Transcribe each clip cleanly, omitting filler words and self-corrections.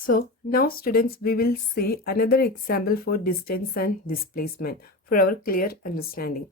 So now students, we will see another example for distance and displacement for our clear understanding.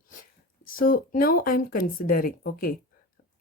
So now I'm considering, okay,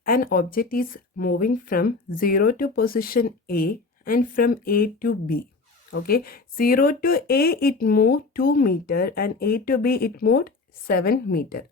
an object is moving from 0 to position A and from A to B. Okay, 0 to A it moved 2 meter and A to B it moved 7 meter.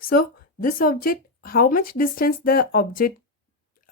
So this object, how much distance the object,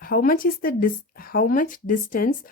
how much is the how much distance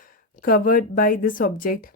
covered by this object?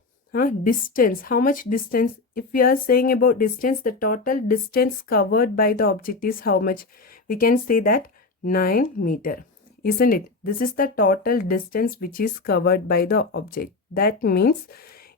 Distance, how much distance? If we are saying about distance, the total distance covered by the object is how much? We can say that 9 meter, isn't it? This is the total distance which is covered by the object. That means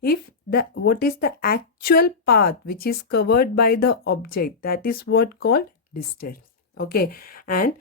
if the what is the actual path which is covered by the object, that is what called distance. Okay, and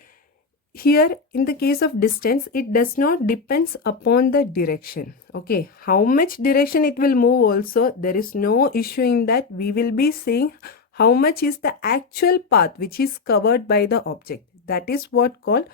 here in the case of distance, it does not depends upon the direction. Okay, how much direction it will move also, there is no issue in that. We will be seeing how much is the actual path which is covered by the object. That is what called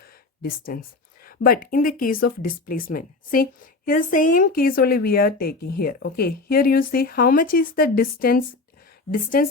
distance. But in the case of displacement, see here same case only we are taking here. Okay, here you see how much is the distance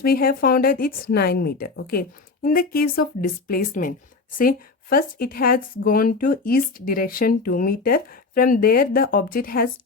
we have found that it's 9 meter. Okay, in the case of displacement, see first it has gone to east direction 2 meter. From there the object has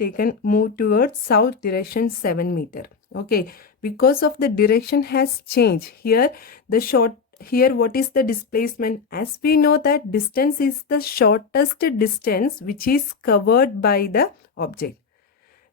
moved towards south direction 7 meter. Okay, because of the direction has changed here, here what is the displacement? As we know that distance is the shortest distance which is covered by the object.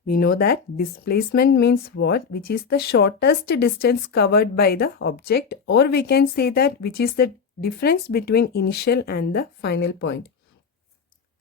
We know that displacement means what? Which is the shortest distance covered by the object, or we can say that which is the difference between initial and the final point.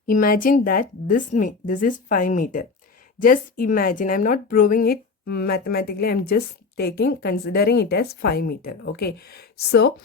Imagine that this is 5 meter. Just imagine, I'm not proving it mathematically, I'm just considering it as 5 meter. Okay, so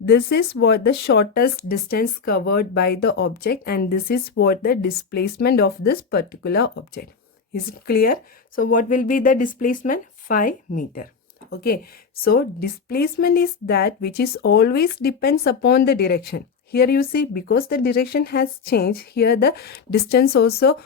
this is what the shortest distance covered by the object, and this is what the displacement of this particular object. Is it clear? So what will be the displacement? 5 meter. Okay, so displacement is that which is always depends upon the direction. Here you see, because the direction has changed, here the distance also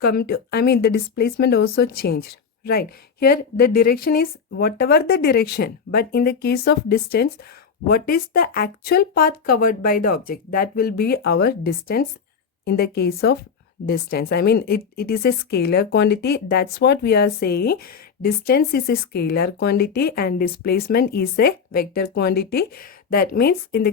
the displacement also changed, right? Here the direction is whatever the direction, but in the case of distance, what is the actual path covered by the object? That will be our distance in the case of distance. It is a scalar quantity. That's what we are saying. Distance is a scalar quantity and displacement is a vector quantity. That means in the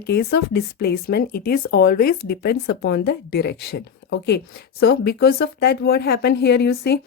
case of displacement, it is always depends upon the direction. Okay, so because of that, what happened here, you see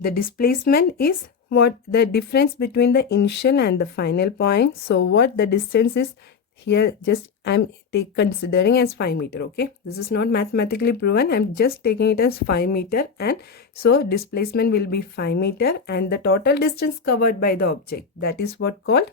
the displacement is what the difference between the initial and the final point. So what the distance is here, just I'm considering as 5 meter. Okay, this is not mathematically proven, I'm just taking it as 5 meter, and so displacement will be 5 meter and the total distance covered by the object, that is what called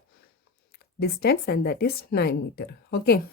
distance, and that is 9 meter. Okay,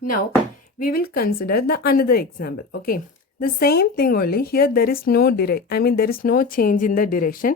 now we will consider the another example. Okay, the same thing only here, there is no there is no change in the direction.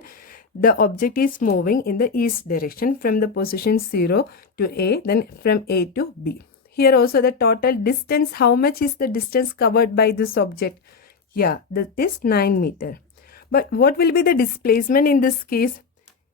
The object is moving in the east direction from the position 0 to A, then from A to B. Here also the total distance, how much is the distance covered by this object? Yeah, that is 9 meter. But what will be the displacement in this case?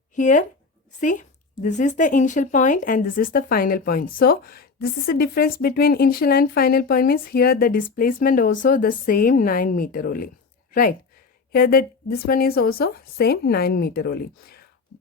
Here, see, this is the initial point and this is the final point. So this is the difference between initial and final point, means here the displacement also the same 9 meter only, right? Here that this one is also same 9 meter only.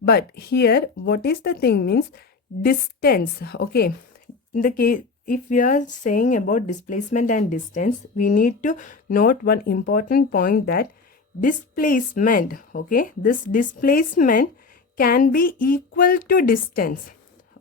But here what is the thing means distance. Okay, in the case if we are saying about displacement and distance, we need to note one important point, that displacement, okay, this displacement can be equal to distance.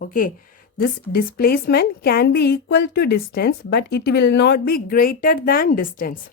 Okay, this displacement can be equal to distance, but it will not be greater than distance.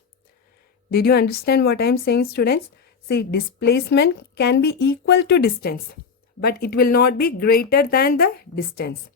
Did you understand what I am saying, students? See, displacement can be equal to distance, but it will not be greater than the distance.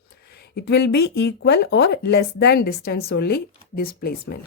It will be equal or less than distance only, displacement.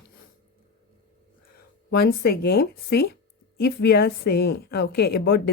Once again, see, if we are saying, okay, about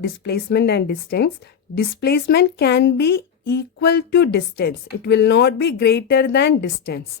displacement and distance, displacement can be equal to distance. It will not be greater than distance.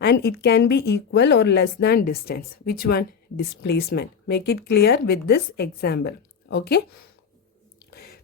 And it can be equal or less than distance. Which one? Displacement. Make it clear with this example. Okay.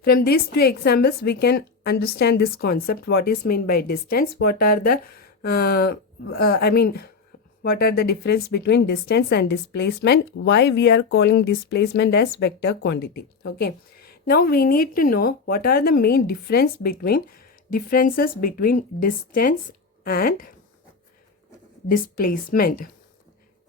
From these two examples, we can understand this concept, what is meant by distance, what are the what are the difference between distance and displacement, why we are calling displacement as vector quantity. Okay. Now we need to know what are the main differences between distance and displacement.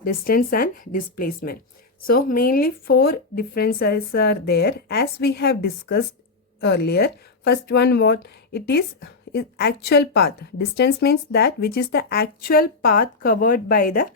Distance and displacement. So mainly 4 differences are there as we have discussed earlier. First one, what it is actual path. Distance means that which is the actual path covered by the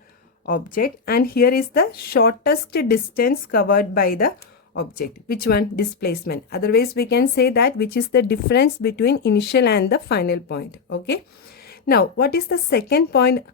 object, and here is the shortest distance covered by the object. Which one? Displacement. Otherwise we can say that which is the difference between initial and the final point. Okay. Now what is the second point,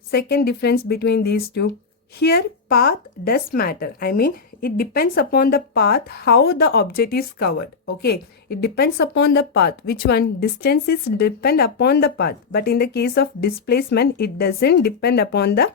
second difference between these two? Here path does matter. I mean it depends upon the path how the object is covered. Okay, it depends upon the path. Which one? Distance is depend upon the path, but in the case of displacement it doesn't depend upon the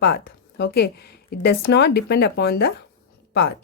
path. Okay, it does not depend upon the path.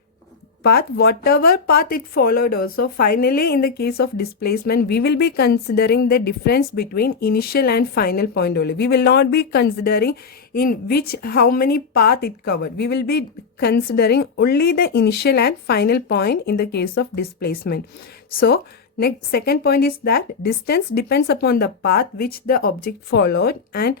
Whatever path it followed also, finally in the case of displacement we will be considering the difference between initial and final point only. We will not be considering in which how many path it covered. We will be considering only the initial and final point in the case of displacement. So next second point is that distance depends upon the path which the object followed, and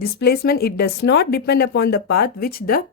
displacement it does not depend upon the path which the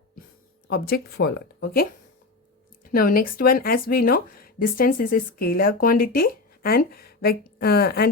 object followed. Okay. Now next one, as we know, distance is a scalar quantity and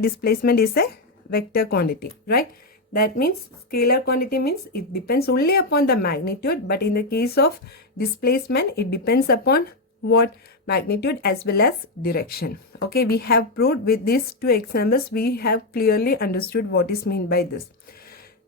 displacement is a vector quantity, right? That means scalar quantity means it depends only upon the magnitude, but in the case of displacement it depends upon what? Magnitude as well as direction. Okay, we have proved with these two examples, we have clearly understood what is meant by this.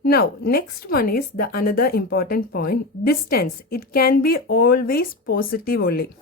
Now next one is the another important point, distance. It can be always positive only.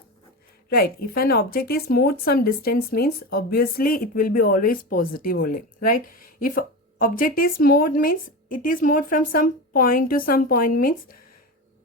Right, if an object is moved some distance means obviously it will be always positive only, right? If object is moved means it is moved from some point to some point means,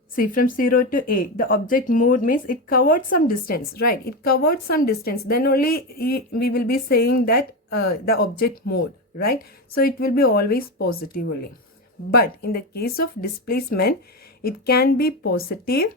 see from 0 to 8, the object moved means it covered some distance, right? It covered some distance, then only we will be saying that the object moved, right? So it will be always positive only. But in the case of displacement, it can be positive,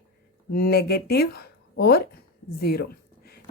negative or 0.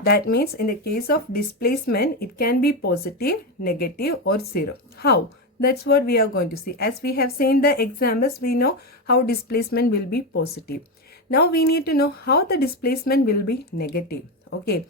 That means in the case of displacement, it can be positive, negative or 0. How? That's what we are going to see. As we have seen the examples, we know how displacement will be positive. Now we need to know how the displacement will be negative. Okay.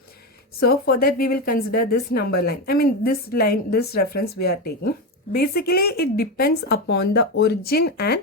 So for that we will consider this number line. I mean this line, this reference we are taking. Basically it depends upon the origin and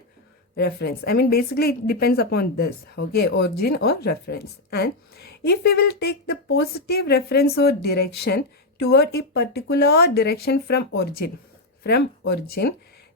reference. I mean basically it depends upon this. Okay, origin or reference. And if we will take the positive reference or direction toward a particular direction from origin,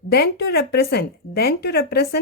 then to represent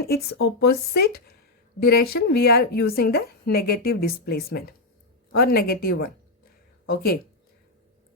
its opposite direction, we are using the negative displacement or negative one. Okay.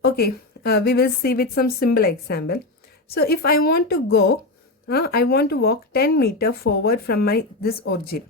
We will see with some simple example. So if I want to go, I want to walk 10 meter forward from this origin.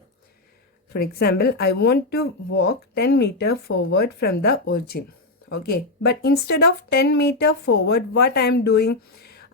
For example, I want to walk 10 meter forward from the origin. Okay, but instead of 10 meter forward, what I am doing?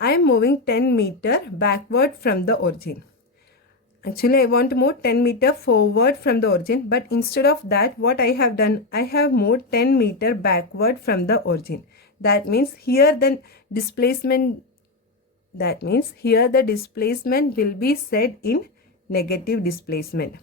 I am moving 10 meter backward from the origin. Actually, I want to move 10 meter forward from the origin, but instead of that, what I have done? I have moved 10 meter backward from the origin. That means here the displacement, will be said in negative displacement.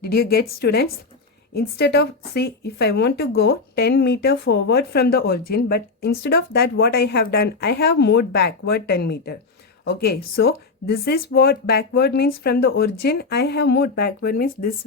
Did you get, students? Instead of, see, if I want to go 10 meter forward from the origin, but instead of that, what I have done? I have moved backward 10 meter. Okay, so this is what backward means. From the origin I have moved backward means this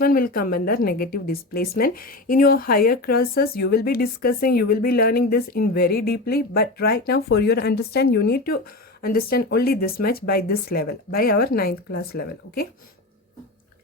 one will come under negative displacement. In your higher classes you will be discussing, you will be learning this in very deeply, but right now for your understand, you need to understand only this much by this level, by our 9th class level. Okay.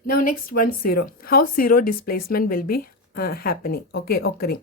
Now next one, 0. How 0 displacement will be happening, okay, occurring.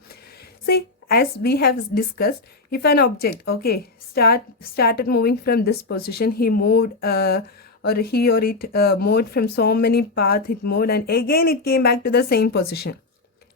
See, as we have discussed, if an object, okay, started moving from this position, he moved or it moved from so many paths, it moved and again it came back to the same position.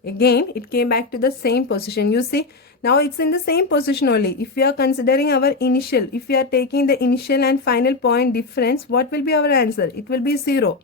Again, it came back to the same position. You see, now it's in the same position only. If we are considering our initial, if we are taking the initial and final point difference, what will be our answer? It will be 0,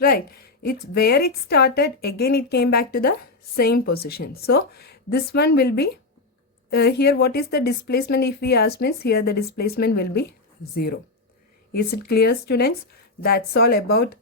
right? It's where it started, again it came back to the same position. So this one will be here. What is the displacement? If we ask, means here the displacement will be 0. Is it clear, students? That's all about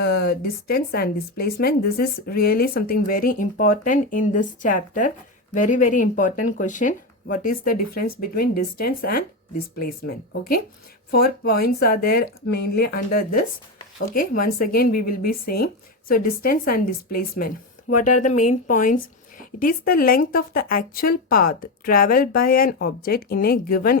distance and displacement. This is really something very important in this chapter. Very, very important question. What is the difference between distance and displacement? Okay, 4 points are there mainly under this. Okay, once again we will be saying. So distance and displacement. What are the main points? It is the length of the actual path traveled by an object in a given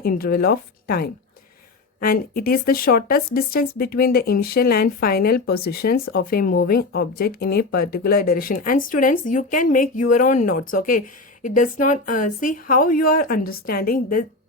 interval of time. And it is the shortest distance between the initial and final positions of a moving object in a particular direction. And students, you can make your own notes. Okay, it does not see how you are understanding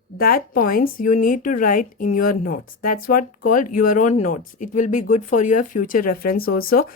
that points you need to write in your notes. That's what called your own notes. It will be good for your future reference also.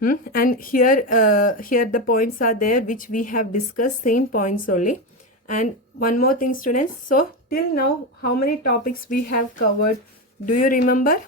And here the points are there which we have discussed, same points only. And one more thing, students, so till now how many topics we have covered? Do you remember?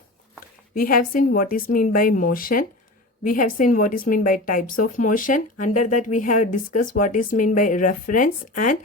We have seen what is mean by motion. We have seen what is mean by types of motion. Under that we have discussed what is mean by reference and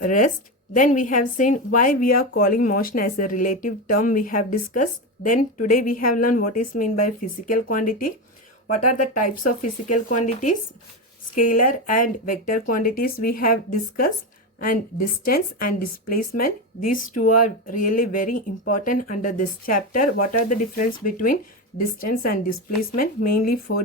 rest. Then we have seen why we are calling motion as a relative term, we have discussed. Then today we have learned what is mean by physical quantity. What are the types of physical quantities? Scalar and vector quantities we have discussed, and distance and displacement. These two are really very important under this chapter. What are the difference between distance and displacement? Mainly 4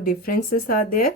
differences are there.